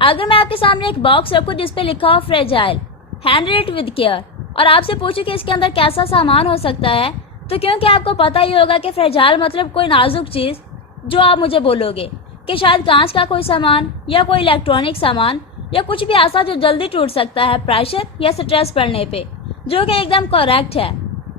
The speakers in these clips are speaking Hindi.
अगर मैं आपके सामने एक बॉक्स रखूं जिस पे लिखा हो fragile, handle it with care, और आपसे पूछूं कि इसके अंदर कैसा सामान हो सकता है, तो क्योंकि आपको पता ही होगा कि फ्रेजाइल मतलब कोई नाजुक चीज़, जो आप मुझे बोलोगे कि शायद कांच का कोई सामान या कोई इलेक्ट्रॉनिक सामान या कुछ भी ऐसा जो जल्दी टूट सकता है प्रेशर या स्ट्रेस पड़ने पे, जो कि एकदम करेक्ट है।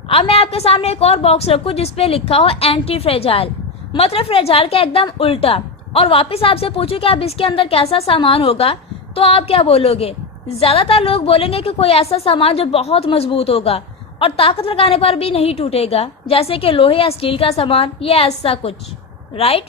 अब मैं आपके सामने एक और बॉक्स रखूं जिस पे लिखा हो एंटी फ्रेजाइल, मतलब फ्रेजाइल का एकदम उल्टा, और वापस आपसे पूछूं कि अब इसके अंदर कैसा सामान होगा, तो आप क्या बोलोगे? ज़्यादातर लोग बोलेंगे कि कोई ऐसा सामान जो बहुत मजबूत होगा और ताकत लगाने पर भी नहीं टूटेगा, जैसे कि लोहे या स्टील का सामान या ऐसा कुछ, राइट?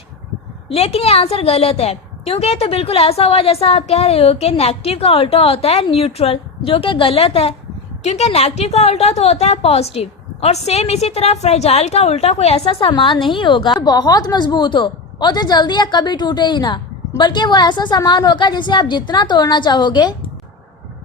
लेकिन ये आंसर गलत है, क्योंकि ये तो बिल्कुल ऐसा हुआ जैसा आप कह रहे हो कि नेगेटिव का उल्टा होता है न्यूट्रल, जो कि गलत है, क्योंकि नेगेटिव का उल्टा तो होता है पॉजिटिव। और सेम इसी तरह फ्रेजाइल का उल्टा कोई ऐसा सामान नहीं होगा जो बहुत मजबूत हो और जो जल्दी या कभी टूटे ही ना, बल्कि वो ऐसा सामान होगा जिसे आप जितना तोड़ना चाहोगे,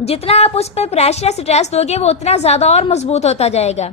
जितना आप उस पर प्रेशर या स्ट्रेस दोगे, वो उतना ज़्यादा और मजबूत होता जाएगा।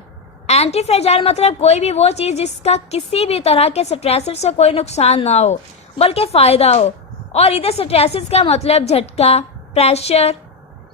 एंटी फ्रेजाइल मतलब कोई भी वो चीज़ जिसका किसी भी तरह के स्ट्रेसर से कोई नुकसान ना हो, बल्कि फ़ायदा हो। और इधर स्ट्रेसेस का मतलब झटका, pressure,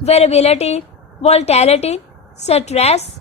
variability, volatility, stress,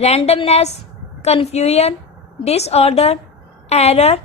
randomness, confusion, disorder, error,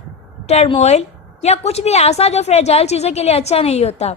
turmoil या कुछ भी ऐसा जो फ्रेजाइल चीज़ों के लिए अच्छा नहीं होता।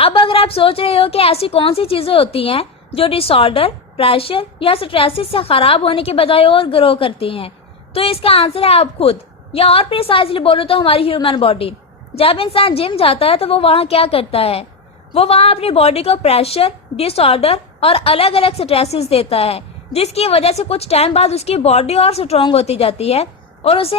अब अगर आप सोच रहे हो कि ऐसी कौन सी चीज़ें होती हैं जो डिसऑर्डर, प्रेशर या स्ट्रेसेस से ख़राब होने के बजाय और ग्रो करती हैं, तो इसका आंसर है आप खुद, या और प्रिसाइजली बोलो तो हमारी ह्यूमन बॉडी। जब इंसान जिम जाता है तो वो वहाँ क्या करता है? वो वहाँ अपनी बॉडी को प्रेशर, डिसऑर्डर और अलग अलग स्ट्रेसेस देता है, जिसकी वजह से कुछ टाइम बाद उसकी बॉडी और स्ट्रॉन्ग होती जाती है। और उसे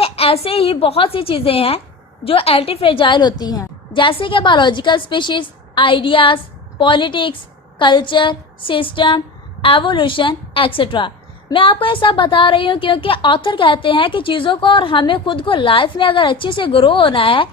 ऐसे ही बहुत सी चीज़ें हैं जो एंटी फ्रेजाइल होती हैं, जैसे कि biological species, ideas, politics, culture, system, evolution etcetera. मैं आपको ये सब बता रही हूँ क्योंकि ऑथर कहते हैं कि चीज़ों को और हमें खुद को लाइफ में अगर अच्छे से ग्रो होना है,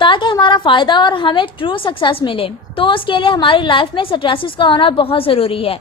ताकि हमारा फ़ायदा और हमें ट्रू सक्सेस मिले, तो उसके लिए हमारी लाइफ में स्ट्रेसेस का होना बहुत ज़रूरी है,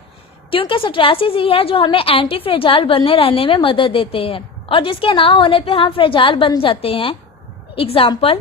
क्योंकि स्ट्रेसेस ही है जो हमें एंटी फ्रेजाइल बनने रहने में मदद देते हैं, और जिसके ना होने पे हम फ्रेजाइल बन जाते हैं। एग्जाम्पल,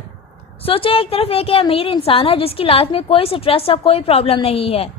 सोचिए एक तरफ एक अमीर इंसान है जिसकी लाइफ में कोई स्ट्रेस या कोई प्रॉब्लम नहीं है,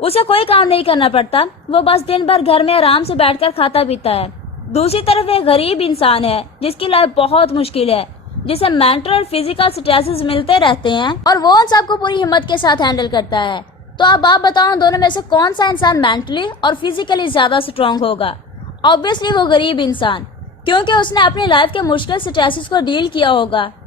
उसे कोई काम नहीं करना पड़ता, वो बस दिन भर घर में आराम से बैठकर खाता पीता है। दूसरी तरफ एक गरीब इंसान है जिसकी लाइफ बहुत मुश्किल है, जिसे मेंटल और फिजिकल स्ट्रेसेस मिलते रहते हैं, और वो उन सबको पूरी हिम्मत के साथ हैंडल करता है। तो अब आप बताओ दोनों में से कौन सा इंसान मेंटली और फिजिकली ज़्यादा स्ट्रांग होगा? ऑब्वियसली वो गरीब इंसान, क्योंकि उसने अपनी लाइफ के मुश्किल स्ट्रेसेस को डील किया होगा,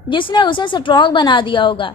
जिसने उसे स्ट्रांग बना दिया होगा।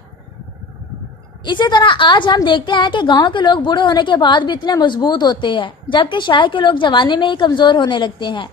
इसी तरह आज हम देखते हैं कि गांव के लोग बूढ़े होने के बाद भी इतने मजबूत होते हैं, जबकि शहर के लोग जवानी में ही कमज़ोर होने लगते हैं।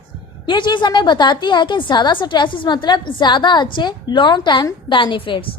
ये चीज़ हमें बताती है कि ज़्यादा स्ट्रेसेस मतलब ज़्यादा अच्छे लॉन्ग टाइम बेनिफिट्स।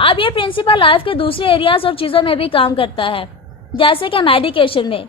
अब ये प्रिंसिपल लाइफ के दूसरे एरियाज और चीज़ों में भी काम करता है, जैसे कि मेडिकेशन में।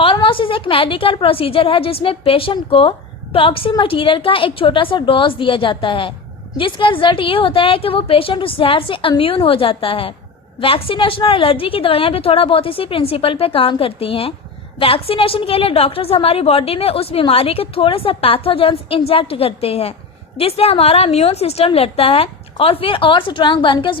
हार्मोसिस एक मेडिकल प्रोसीजर है जिसमें पेशेंट को टॉक्सिक मटेरियल का एक छोटा सा डोज दिया जाता है, जिसका रिजल्ट ये होता है कि वो पेशेंट उस जहर से इम्यून हो जाता है। वैक्सीनेशन और एलर्जी की दवाइयाँ भी थोड़ा बहुत इसी प्रिंसिपल पे काम करती हैं। वैक्सीनेशन के लिए डॉक्टर्स हमारी बॉडी में उस बीमारी के थोड़े से पैथोजेंस इंजेक्ट करते हैं, जिससे हमारा इम्यून सिस्टम लड़ता है और फिर और स्ट्रांग बनकर उस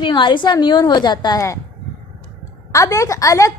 बीमारी से इम्यून हो जाता है। अब एक अलग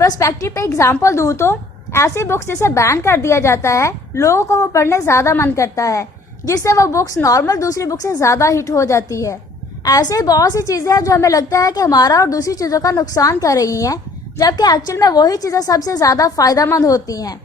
पर्सपेक्टिव पे एग्जांपल दूँ तो ऐसी बुक्स जिसे बैन कर दिया जाता है, लोगों को वो पढ़ने ज़्यादा मन करता है, जिससे वो बुक्स नॉर्मल दूसरी बुक से ज़्यादा हिट हो जाती है। ऐसे बहुत सी चीज़ें हैं जो हमें लगता है कि हमारा और दूसरी चीज़ों का नुकसान कर रही हैं, जबकि एक्चुअल में वही चीज़ें सबसे ज़्यादा फ़ायदेमंद होती हैं।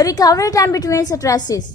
Recovery time between stresses.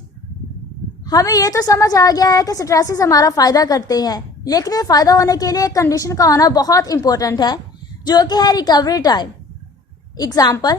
हमें ये तो समझ आ गया है कि स्ट्रेसेस हमारा फ़ायदा करते हैं, लेकिन ये फ़ायदा होने के लिए एक कंडीशन का होना बहुत इंपॉर्टेंट है, जो कि है रिकवरी टाइम। एग्जाम्पल,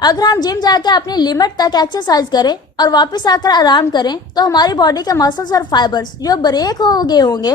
अगर हम जिम जाकर अपनी लिमिट तक एक्सरसाइज करें और वापस आकर आराम करें, तो हमारी बॉडी के मसल्स और फाइबर्स जो ब्रेक हो गए होंगे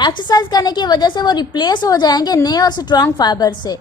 एक्सरसाइज करने की वजह से, वो रिप्लेस हो जाएंगे नए और स्ट्रॉन्ग फाइबर से।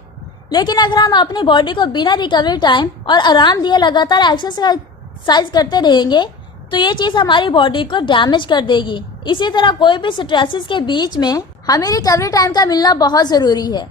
लेकिन अगर हम अपनी बॉडी को बिना रिकवरी टाइम और आराम दिए लगातार एक्सरसाइज करते रहेंगे, तो ये चीज़ हमारी बॉडी को डैमेज कर देगी। इसी तरह कोई भी स्ट्रेसेस के बीच में हमें रिकवरी टाइम का मिलना बहुत ज़रूरी है।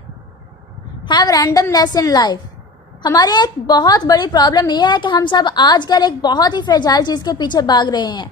Have randomness in life. हमारी एक बहुत बड़ी प्रॉब्लम यह है कि हम सब आजकल एक बहुत ही फ्रेजाइल चीज़ के पीछे भाग रहे हैं,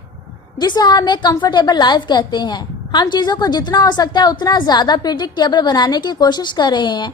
जिसे हम एक कंफर्टेबल लाइफ कहते हैं। हम चीज़ों को जितना हो सकता है उतना ज़्यादा प्रिडिक्टेबल बनाने की कोशिश कर रहे हैं।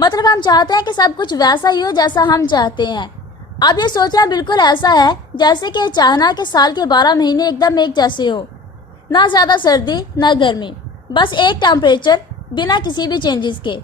मतलब हम चाहते हैं कि सब कुछ वैसा ही हो जैसा हम चाहते हैं। अब ये सोचना बिल्कुल ऐसा है जैसे कि चाहना कि साल के 12 महीने एकदम एक जैसे हो, ना ज़्यादा सर्दी ना गर्मी, बस एक टेम्परेचर बिना किसी भी चेंजेस के।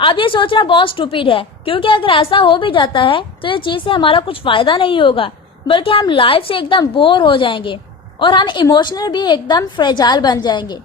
अब ये सोचना बहुत स्टूपिड है, क्योंकि अगर ऐसा हो भी जाता है तो ये चीज़ से हमारा कुछ फ़ायदा नहीं होगा, बल्कि हम लाइफ से एकदम बोर हो जाएंगे और हम इमोशनल भी एकदम फ्रेजाइल बन जाएंगे।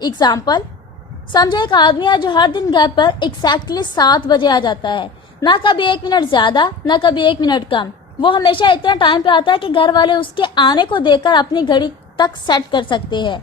एग्जाम्पल, समझो एक आदमी है जो हर दिन घर पर एग्जैक्टली 7 बजे आ जाता है, ना कभी 1 मिनट ज़्यादा ना कभी 1 मिनट कम। वो हमेशा इतने टाइम पे आता है कि घर वाले उसके आने को देखकर अपनी घड़ी तक सेट कर सकते हैं।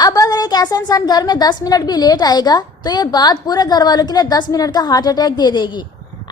अब अगर एक ऐसा इंसान घर में 10 मिनट भी लेट आएगा तो ये बात पूरे घर वालों के लिए 10 मिनट का हार्ट अटैक दे देगी।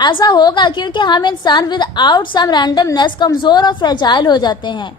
ऐसा होगा क्योंकि हम इंसान विद आउट सम रैंडमनेस कमज़ोर और फ्रेजाइल हो जाते हैं।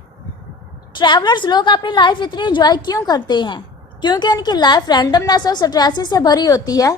ट्रैवलर्स लोग अपनी लाइफ इतनी एंजॉय क्यों करते हैं? क्योंकि उनकी लाइफ रैंडमनेस और स्ट्रेस से भरी होती है।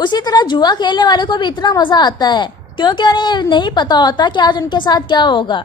उसी तरह जुआ खेलने वाले को भी इतना मज़ा आता है क्योंकि उन्हें ये नहीं पता होता कि आज उनके साथ क्या होगा,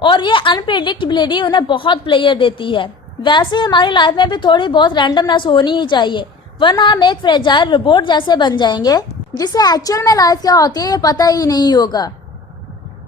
और ये अनप्रिडिक्टेबिलिटी उन्हें बहुत प्लेयर देती है। वैसे हमारी लाइफ में भी थोड़ी बहुत रैंडमनेस होनी ही चाहिए, वरना हम एक फ्रेजाइल रोबोट जैसे बन जाएंगे जिसे एक्चुअल में लाइफ क्या होती है ये पता ही नहीं होगा।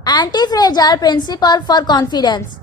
Anti fragile principle for confidence.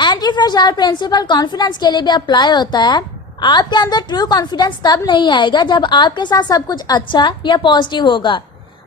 Anti fragile principle confidence के लिए भी अप्लाई होता है। आपके अंदर ट्रू कॉन्फिडेंस तब नहीं आएगा जब आपके साथ सब कुछ अच्छा या पॉजिटिव होगा,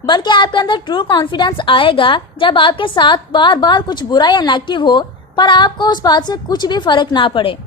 बल्कि आपके अंदर ट्रू कॉन्फिडेंस आएगा जब आपके साथ बार बार कुछ बुरा या नेगेटिव हो, पर आपको उस बात से कुछ भी फर्क ना पड़े।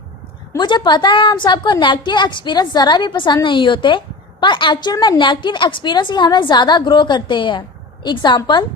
मुझे पता है हम सबको नेगेटिव एक्सपीरियंस ज़रा भी पसंद नहीं होते, पर एक्चुअल में नेगेटिव एक्सपीरियंस ही हमें ज़्यादा ग्रो करते हैं। एग्जाम्पल,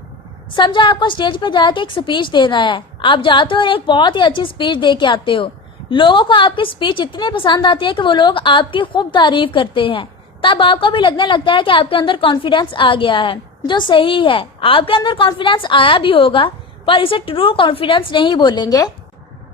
समझो आपको स्टेज पर जाके एक स्पीच देना है। आप जाते हो और एक बहुत ही अच्छी स्पीच दे के आते हो। लोगों को आपकी स्पीच इतनी पसंद आती है कि वो लोग आपकी खूब तारीफ करते हैं। तब आपको भी लगने लगता है कि आपके अंदर कॉन्फिडेंस आ गया है, जो सही है। आपके अंदर कॉन्फिडेंस आया भी होगा, पर इसे ट्रू कॉन्फिडेंस नहीं बोलेंगे,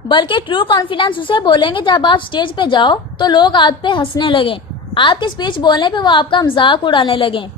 बल्कि ट्रू कॉन्फिडेंस उसे बोलेंगे जब आप स्टेज पे जाओ तो लोग आप पे हंसने लगें, आपकी स्पीच बोलने पे वो आपका मजाक उड़ाने लगें,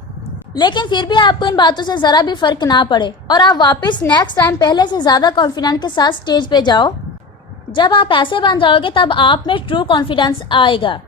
लेकिन फिर भी आपको इन बातों से ज़रा भी फर्क ना पड़े और आप वापस नेक्स्ट टाइम पहले से ज़्यादा कॉन्फिडेंस के साथ स्टेज पे जाओ। जब आप ऐसे बन जाओगे तब आप में ट्रू कॉन्फिडेंस आएगा,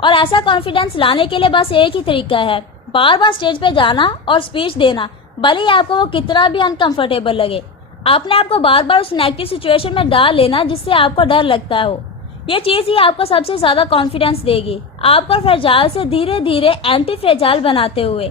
और ऐसा कॉन्फिडेंस लाने के लिए बस एक ही तरीका है, बार बार स्टेज पे जाना और स्पीच देना, भले ही आपको वो कितना भी अनकंफर्टेबल लगे। अपने आप को बार बार उस नेगेटिव सिचुएशन में डाल लेना जिससे आपको डर लगता हो। ये चीज़ ही आपको सबसे ज़्यादा कॉन्फिडेंस देगी, आपको फ्रेजाइल से धीरे धीरे एंटी फ्रेजाइल बनाते हुए।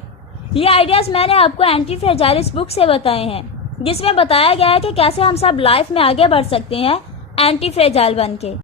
ये आइडियाज़ मैंने आपको एंटी फ्रेजाइल इस बुक से बताए हैं, जिसमें बताया गया है कि कैसे हम सब लाइफ में आगे बढ़ सकते हैं एंटी फ्रेजाइल बन के।